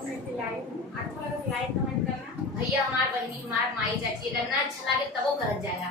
अच्छा लगा तो लाइक कमेंट करना। भैया हमार बहनी हमार माई चाची अगर ना अच्छा लगे तब वो करत जाएगा।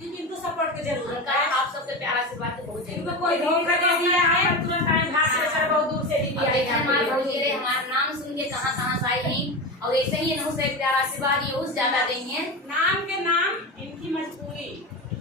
इनको सपोर्ट की जरूरत है। आप सबसे प्यारा से बात बहुत इनको कोई धोखा दे दिया है तुरंत टाइम भाग से सर बहुत दूर से दिया है। हमारे भौजी रे हमारा नाम सुन के कहां से आई हैं और ऐसे ही इन्हों से प्यार आशीर्वाद ये उस ज्यादा देंगे। नाम के नाम इनकी मजबूरी,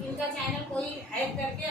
इनका चैनल कोई हैक करके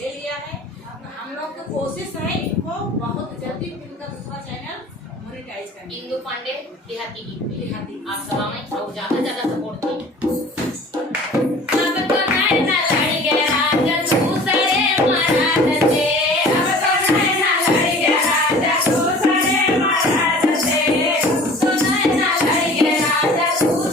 ले लिया है। हम लोग की कोशिश है इनको बहुत जल्दी इनका दूसरा चैनल मोनेटाइज करने। इंदु पांडे देहाती देहाती। आप सब हमें ज्यादा सपोर्ट करें।